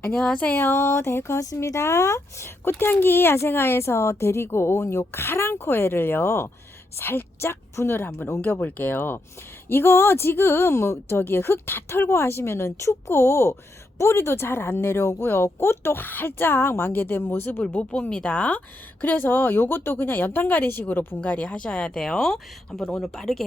안녕하세요. 데이커스입니다. 꽃향기 야생화에서 데리고 온 요 카랑코에를요, 살짝 분을 한번 옮겨 볼게요. 이거 지금 흙 다 털고 하시면은 춥고 뿌리도 잘 안 내려오고요. 꽃도 활짝 만개된 모습을 못 봅니다. 그래서 요것도 그냥 연탄가리식으로 분갈이 하셔야 돼요. 한번 오늘 빠르게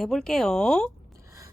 해볼게요.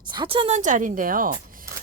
4,000원짜리인데요.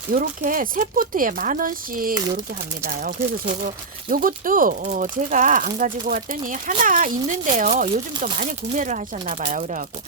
요렇게 세 포트에 10,000원씩 요렇게 합니다요. 그래서 요것도 제가 안 가지고 왔더니 하나 있는데요. 요즘 또 많이 구매를 하셨나봐요. 그래갖고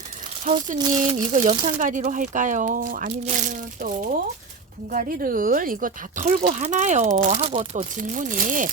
하우스님 이거 연탄가리로 할까요? 아니면은 또 분갈이를 이거 다 털고 하나요? 하고 또 질문이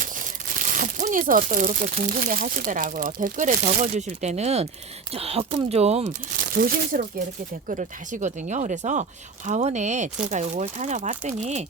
분이서 또 이렇게 궁금해 하시더라고요. 댓글에 적어 주실 때는 조금 좀 조심스럽게 이렇게 댓글을 다시거든요. 그래서 화원에 제가 요걸 다녀봤더니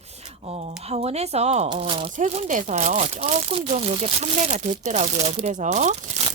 화원에서 세 군데에서요 조금 좀 요게 판매가 됐더라고요. 그래서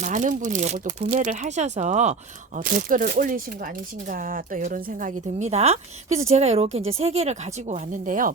많은 분이 요걸 또 구매를 하셔서 댓글을 올리신 거 아니신가 또 이런 생각이 듭니다. 그래서 제가 이렇게 이제 세 개를 가지고 왔는데요.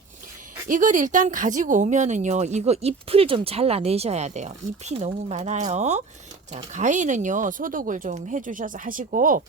이걸 일단 가지고 오면은요, 이거 잎을 좀 잘라내셔야 돼요. 잎이 너무 많아요. 자, 가위는요, 소독을 좀 해주셔서 하시고,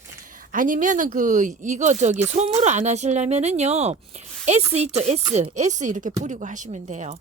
아니면은 이거 솜으로 안 하시려면은요, S 있죠, S 이렇게 뿌리고 하시면 돼요.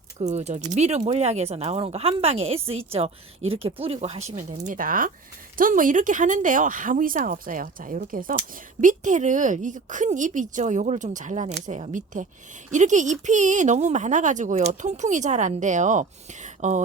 미름 몰약에서 나오는 거 한 방에 S 있죠, 이렇게 뿌리고 하시면 됩니다. 전 뭐 이렇게 하는데요, 아무 이상 없어요. 자, 이렇게 해서 밑에를, 이거 큰 잎 있죠, 요거를 좀 잘라내세요. 밑에 이렇게 잎이 너무 많아가지고요, 통풍이 잘 안 돼요.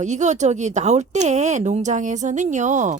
이거 나올 때 농장에서는요,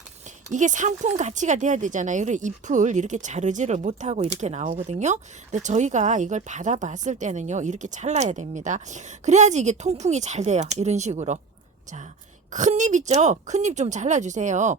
이게 상품 가치가 돼야 되잖아요. 이렇게 잎을 이렇게 자르지를 못하고 이렇게 나오거든요. 근데 저희가 이걸 받아봤을 때는요, 이렇게 잘라야 됩니다. 그래야지 이게 통풍이 잘 돼요. 이런 식으로. 자, 큰 잎 있죠? 큰 잎 좀 잘라주세요.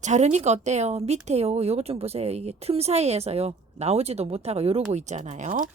자르니까 어때요? 밑에 요거 좀 보세요. 이게 틈 사이에서요, 나오지도 못하고 요러고 있잖아요.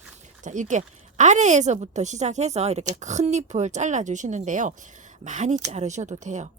자, 이렇게 아래에서부터 시작해서 이렇게 큰 잎을 잘라주시는데요. 많이 자르셔도 돼요.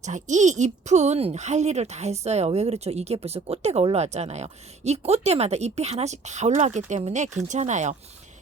자, 이 잎은 할 일을 다 했어요. 왜 그렇죠? 이게 벌써 꽃대가 올라왔잖아요. 이 꽃대마다 잎이 하나씩 다 올라왔기 때문에 괜찮아요.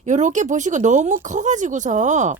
요렇게 보시고 너무 커가지고서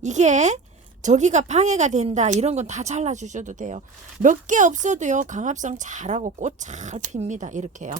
이게 저기가 방해가 된다 이런 건 다 잘라주셔도 돼요. 몇 개 없어도요, 강합성 잘하고 꽃 잘 핍니다. 이렇게요.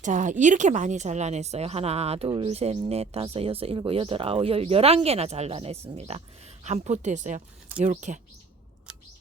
자, 이렇게 많이 잘라냈어요. 하나, 둘, 셋, 넷, 다섯, 여섯, 일곱, 여덟, 아홉, 11개나 잘라냈습니다. 한 포트에서요. 요렇게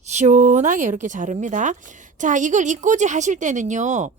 시원하게 이렇게 자릅니다. 자, 이걸 잎꽂이 하실 때는요,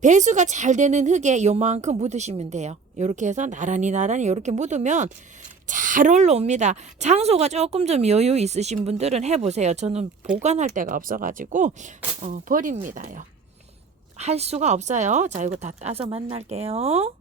배수가 잘 되는 흙에 요만큼 묻으시면 돼요. 이렇게 해서 나란히 이렇게 묻으면 잘 올라옵니다. 장소가 조금 좀 여유 있으신 분들은 해보세요. 저는 보관할 데가 없어가지고 버립니다요. 할 수가 없어요. 자, 이거 다 따서 만날게요.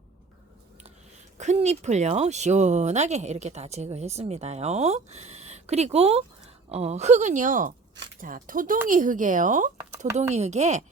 큰 잎을요, 시원하게 이렇게 다 제거했습니다요. 그리고 흙은요, 자, 토동이 흙이에요. 토동이 흙에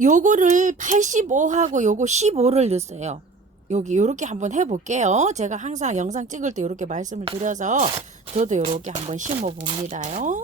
요거를 85하고 요거 15를 넣었어요. 여기 요렇게 한번 해볼게요. 제가 항상 영상 찍을 때 요렇게 말씀을 드려서 저도 요렇게 한번 심어 봅니다요.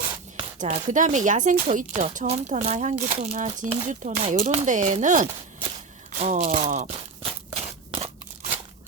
자, 그 다음에 야생토 있죠. 처음토나 향기토나 진주토나 요런 데에는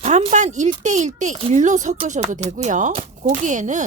반반 1대1대 1로 섞으셔도 되고요. 거기에는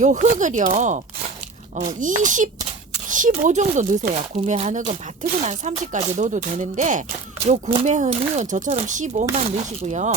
요 흙을요 15 정도 넣으세요. 구매한 흙은 밭흙은 한 30까지 넣어도 되는데 요 구매한 흙은 저처럼 15만 넣으시고요.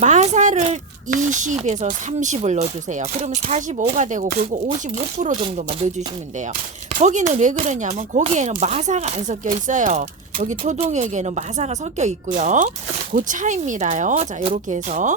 마사를 20에서 30을 넣어주세요. 그러면 45가 되고 그리고 55% 정도만 넣어주시면 돼요. 거기는 왜 그러냐면 거기에는 마사가 안 섞여 있어요. 여기 토동역에는 마사가 섞여 있고요. 그 차이입니다요. 자, 이렇게 해서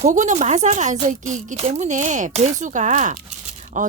그거는 마사가 안 섞여 있기 때문에 배수가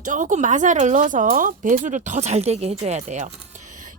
조금 마사를 넣어서 배수를 더 잘 되게 해줘야 돼요.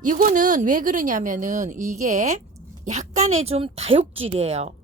이거는 왜 그러냐면은 이게 약간의 좀 다육질이에요.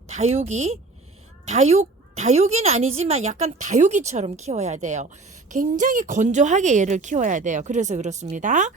다육이는 아니지만 약간 다육이처럼 키워야 돼요. 굉장히 건조하게 얘를 키워야 돼요. 그래서 그렇습니다.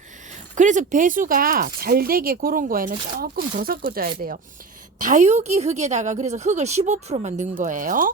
그래서 배수가 잘 되게 그런 거에는 조금 더 섞어줘야 돼요. 다육이 흙에다가 그래서 흙을 15%만 넣은 거예요.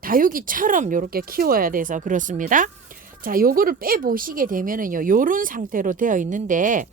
다육이처럼 이렇게 키워야 돼서 그렇습니다. 자, 요거를 빼보시게 되면은요, 요런 상태로 되어 있는데,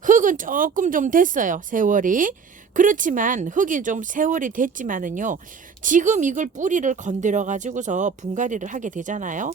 흙은 조금 좀 됐어요, 세월이. 그렇지만, 흙이 좀 세월이 됐지만은요, 지금 이걸 뿌리를 건드려 가지고서 분갈이를 하게 되잖아요.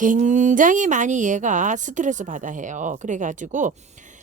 굉장히 많이 얘가 스트레스 받아 해요. 그래가지고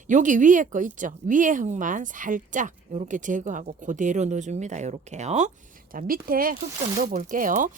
여기 위에 거 있죠. 위에 흙만 살짝 이렇게 제거하고 그대로 넣어줍니다. 이렇게요. 자, 밑에 흙 좀 넣어 볼게요.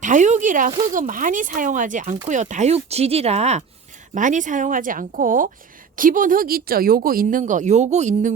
다육이라 흙은 많이 사용하지 않고요. 다육질이라 많이 사용하지 않고 기본 흙 있죠. 요거 있는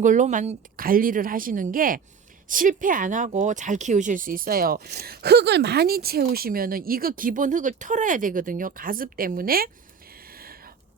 걸로만 관리를 하시는 게 실패 안 하고 잘 키우실 수 있어요. 흙을 많이 채우시면은 이거 기본 흙을 털어야 되거든요. 가습 때문에.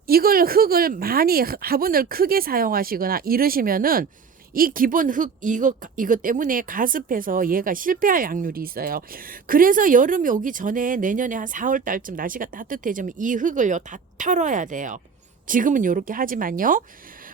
이걸 흙을 많이 화분을 크게 사용하시거나 이러시면은 이 기본 흙 이거 때문에 가습해서 얘가 실패할 확률이 있어요. 그래서 여름이 오기 전에 내년에 한 4월 달쯤 날씨가 따뜻해지면 이 흙을요 다 털어야 돼요. 지금은 요렇게 하지만요.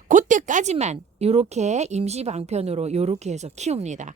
그때까지만 요렇게 임시 방편으로 요렇게 해서 키웁니다.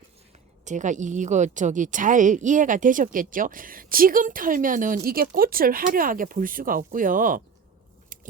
제가 이거 잘 이해가 되셨겠죠? 지금 털면은 이게 꽃을 화려하게 볼 수가 없고요.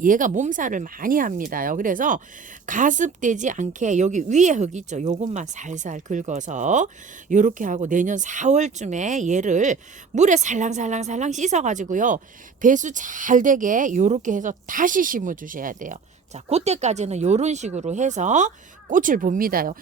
얘가 몸살을 많이 합니다요. 그래서 가습되지 않게 여기 위에 흙 있죠. 요것만 살살 긁어서 요렇게 하고 내년 4월쯤에 얘를 물에 살랑살랑 씻어가지고요. 배수 잘 되게 요렇게 해서 다시 심어 주셔야 돼요. 자, 그때까지는 요런 식으로 해서 꽃을 봅니다요.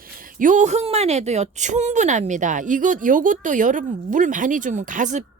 요 흙만 해도요 충분합니다. 요것도 여러분 물 많이 주면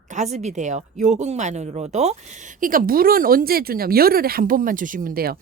가습이 돼요. 요 흙만으로도. 그러니까 물은 언제 주냐면 열흘에 한 번만 주시면 돼요.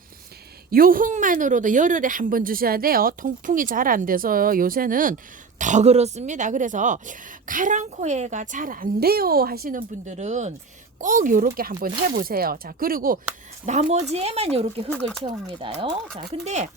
요 흙만으로도 열흘에 한 번 주셔야 돼요. 통풍이 잘 안 돼서 요새는 더 그렇습니다. 그래서 카랑코에가 잘 안 돼요 하시는 분들은 꼭 요렇게 한번 해보세요. 자, 그리고 나머지에만 요렇게 흙을 채웁니다요. 자, 근데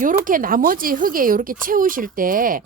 요렇게 나머지 흙에 요렇게 채우실 때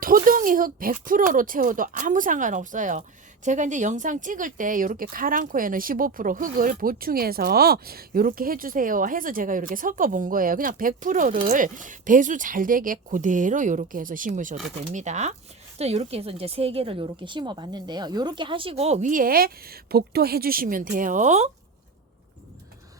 토종이 흙 100%로 채워도 아무 상관없어요. 제가 이제 영상 찍을 때 이렇게 카랑코에는 15% 흙을 보충해서 이렇게 해주세요 해서 제가 이렇게 섞어 본 거예요. 그냥 100%를 배수 잘 되게 그대로 이렇게 해서 심으셔도 됩니다. 이렇게 해서 이제 3개를 이렇게 심어 봤는데요. 이렇게 하시고 위에 복토 해주시면 돼요.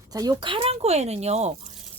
자, 요 카랑코에는요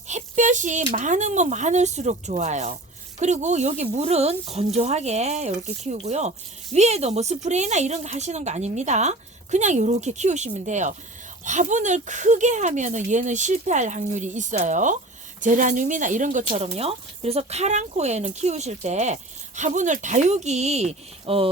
햇볕이 많으면 많을수록 좋아요. 그리고 여기 물은 건조하게 이렇게 키우고요. 위에도 뭐 스프레이나 이런 거 하시는 거 아닙니다. 그냥 이렇게 키우시면 돼요. 화분을 크게 하면은 얘는 실패할 확률이 있어요. 제라늄이나 이런 것처럼요. 그래서 카랑코에는 키우실 때 화분을 다육이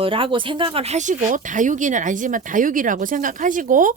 라고 생각을 하시고, 다육이는 아니지만 다육이라고 생각하시고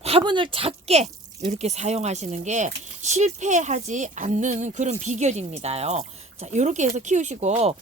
화분을 작게 이렇게 사용하시는 게 실패하지 않는 그런 비결입니다요. 자, 이렇게 해서 키우시고,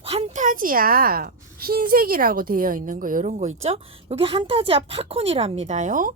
환타지아 흰색이라고 되어 있는 거 이런 거 있죠? 여기 환타지아 팝콘이랍니다요.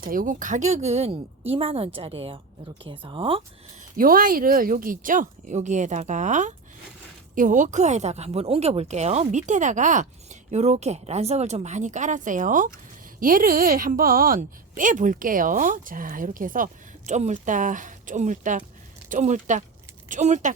자, 요건 가격은 2만원짜리예요. 이렇게 해서 요 아이를 여기 있죠? 여기에다가 요 워크아에다가 한번 옮겨 볼게요. 밑에다가 요렇게 란석을 좀 많이 깔았어요. 얘를 한번 빼 볼게요. 자, 이렇게 해서 쪼물딱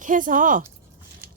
해서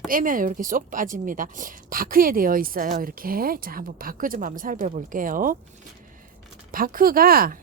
빼면 이렇게 쏙 빠집니다. 바크에 되어 있어요. 이렇게. 자, 한번 바크 좀 한번 살펴볼게요. 바크가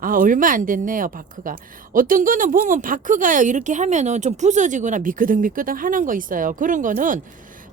얼마 안 됐네요. 바크가. 어떤 거는 보면 바크가요 이렇게 하면은 좀 부서지거나 미끄덩미끄덩 하는 거 있어요. 그런 거는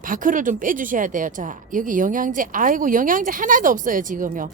바크를 좀 빼주셔야 돼요. 자, 여기 영양제. 아이고, 영양제 하나도 없어요 지금요.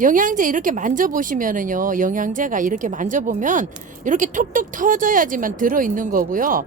영양제 이렇게 만져보시면은요, 영양제가 이렇게 만져보면 이렇게 톡톡 터져야지만 들어있는 거고요.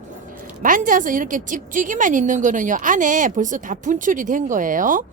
만져서 이렇게 찍찍이만 있는 거는요, 안에 벌써 다 분출이 된 거예요.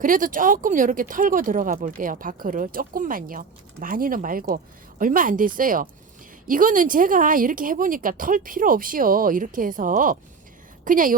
그래도 조금 이렇게 털고 들어가 볼게요. 바크를 조금만요. 많이는 말고. 얼마 안 됐어요. 이거는 제가 이렇게 해보니까 털 필요 없이요. 이렇게 해서 그냥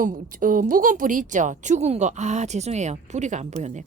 묵은 뿌리 있죠. 죽은 거. 죄송해요. 뿌리가 안 보였네.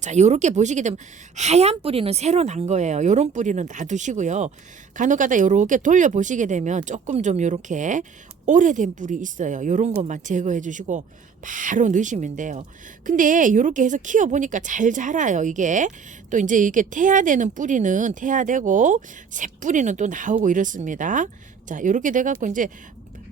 자, 요렇게 보시게 되면 하얀 뿌리는 새로 난 거예요. 요런 뿌리는 놔두시고요. 간혹가다 요렇게 돌려 보시게 되면 조금 좀 요렇게 오래된 뿌리 있어요. 요런 것만 제거해 주시고 바로 넣으시면 돼요. 근데 요렇게 해서 키워 보니까 잘 자라요. 이게 또 이제 이게 태아되는 뿌리는 태아되고 새 뿌리는 또 나오고 이렇습니다. 자, 요렇게 돼 갖고 이제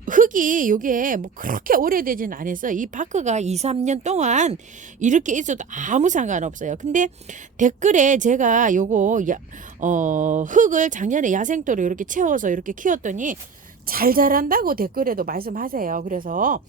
흙이 요게 뭐 그렇게 오래되진 않아서 이 바크가 2, 3년 동안 이렇게 있어도 아무 상관없어요. 근데 댓글에 제가 요거 흙을 작년에 야생토로 이렇게 채워서 이렇게 키웠더니 잘 자란다고 댓글에도 말씀하세요. 그래서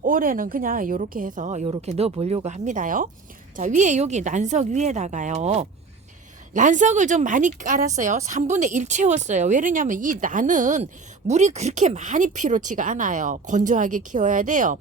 올해는 그냥 요렇게 해서 요렇게 넣어 보려고 합니다요. 자, 위에 여기 난석 위에다가요. 란석을 좀 많이 깔았어요. 3분의 1 채웠어요. 왜냐면 이 나는 물이 그렇게 많이 필요치가 않아요. 건조하게 키워야 돼요.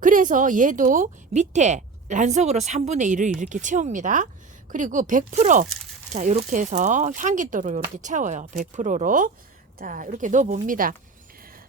그래서 얘도 밑에 란석으로 3분의 1을 이렇게 채웁니다. 그리고 100% 자, 이렇게 해서 향기토를 이렇게 채워요. 100%로. 자, 이렇게 넣어 봅니다.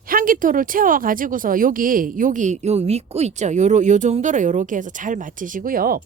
향기토를 채워 가지고서 여기 요 윗구 있죠. 요 정도로 요렇게 해서 잘 맞추시고요.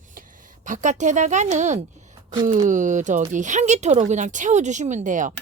바깥에다가는 향기토로 그냥 채워 주시면 돼요.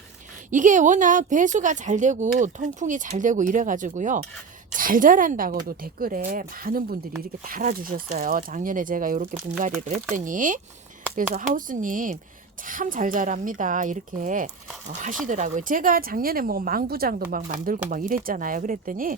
이게 워낙 배수가 잘 되고 통풍이 잘 되고 이래 가지고요. 잘 자란다고도 댓글에 많은 분들이 이렇게 달아주셨어요. 작년에 제가 이렇게 분갈이를 했더니. 그래서 하우스님 참 잘 자랍니다. 이렇게 하시더라고요. 제가 작년에 뭐 망부장도 막 만들고 막 이랬잖아요. 그랬더니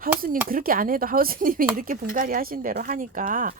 하우스님 그렇게 안 해도 하우스님이 이렇게 분갈이 하신 대로 하니까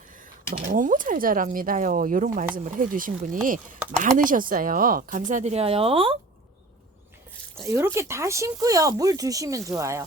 너무 잘 자랍니다요. 이런 말씀을 해주신 분이 많으셨어요. 감사드려요. 자, 이렇게 다 심고요. 물 주시면 좋아요.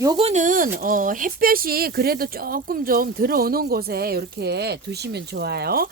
요거는 햇볕이 그래도 조금 좀 들어오는 곳에 이렇게 두시면 좋아요.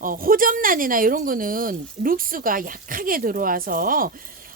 호접란이나 이런 거는 룩스가 약하게 들어와서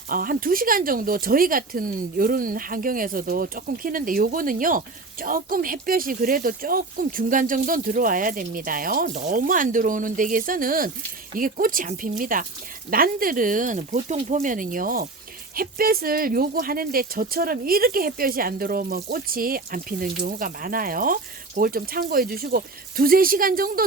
한 2시간 정도 저희 같은 요런 환경에서도 조금 키는데 요거는요 조금 햇볕이 그래도 조금 중간 정도는 들어와야 됩니다요. 너무 안 들어오는 댁에서는 이게 꽃이 안 핍니다. 난들은 보통 보면은요 햇볕을 요구하는데 저처럼 이렇게 햇볕이 안 들어오면 꽃이 안 피는 경우가 많아요. 그걸 좀 참고해 주시고 2-3시간 정도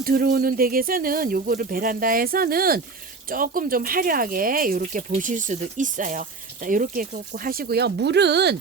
들어오는 댁에서는 요거를 베란다에서는 조금 좀 화려하게 이렇게 보실 수도 있어요. 자, 이렇게 하시고요. 물은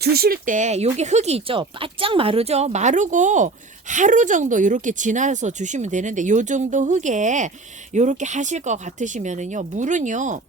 주실 때 요게 흙이 있죠. 바짝 마르죠. 마르고 하루 정도 이렇게 지나서 주시면 되는데 요 정도 흙에 이렇게 하실 것 같으시면은요. 물은요.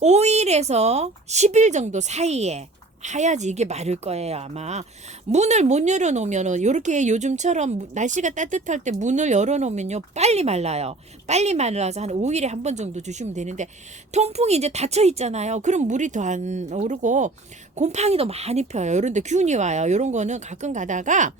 5일에서 10일 정도 사이에 해야지 이게 마를 거예요. 아마 문을 못 열어 놓으면은 이렇게 요즘처럼 날씨가 따뜻할 때 문을 열어 놓으면요 빨리 말라요. 빨리 말라서 한 5일에 한 번 정도 주시면 되는데 통풍이 이제 닫혀 있잖아요. 그럼 물이 더 안 오르고 곰팡이 더 많이 펴요. 이런데 균이 와요. 이런 거는 가끔 가다가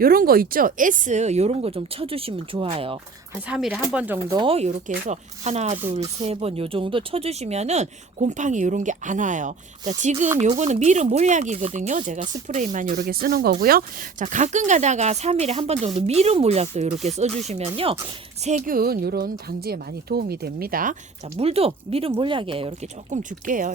요런 거 있죠. S 요런 거 좀 쳐주시면 좋아요. 한 3일에 한 번 정도 이렇게 해서 하나 둘 세 번 요 정도 쳐주시면은 곰팡이 요런 게 안 와요. 자, 지금 요거는 미르 몰약이거든요. 제가 스프레이만 요렇게 쓰는 거고요. 자, 가끔 가다가 3일에 한 번 정도 미르 몰약도 요렇게 써주시면요 세균 요런 방지에 많이 도움이 됩니다. 자, 물도 미르 몰약이에요. 이렇게 조금 줄게요.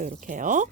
이렇게요.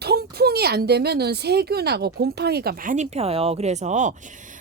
통풍이 안 되면은 세균하고 곰팡이가 많이 펴요. 그래서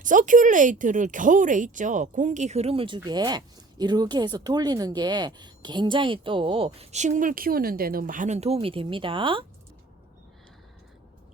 서큘레이트를 겨울에 있죠. 공기 흐름을 주게 이렇게 해서 돌리는 게 굉장히 또 식물 키우는 데는 많은 도움이 됩니다.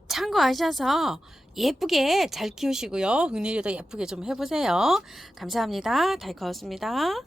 참고하셔서 예쁘게 잘 키우시고요. 은일이도 예쁘게 좀 해보세요. 감사합니다. 달커웠습니다.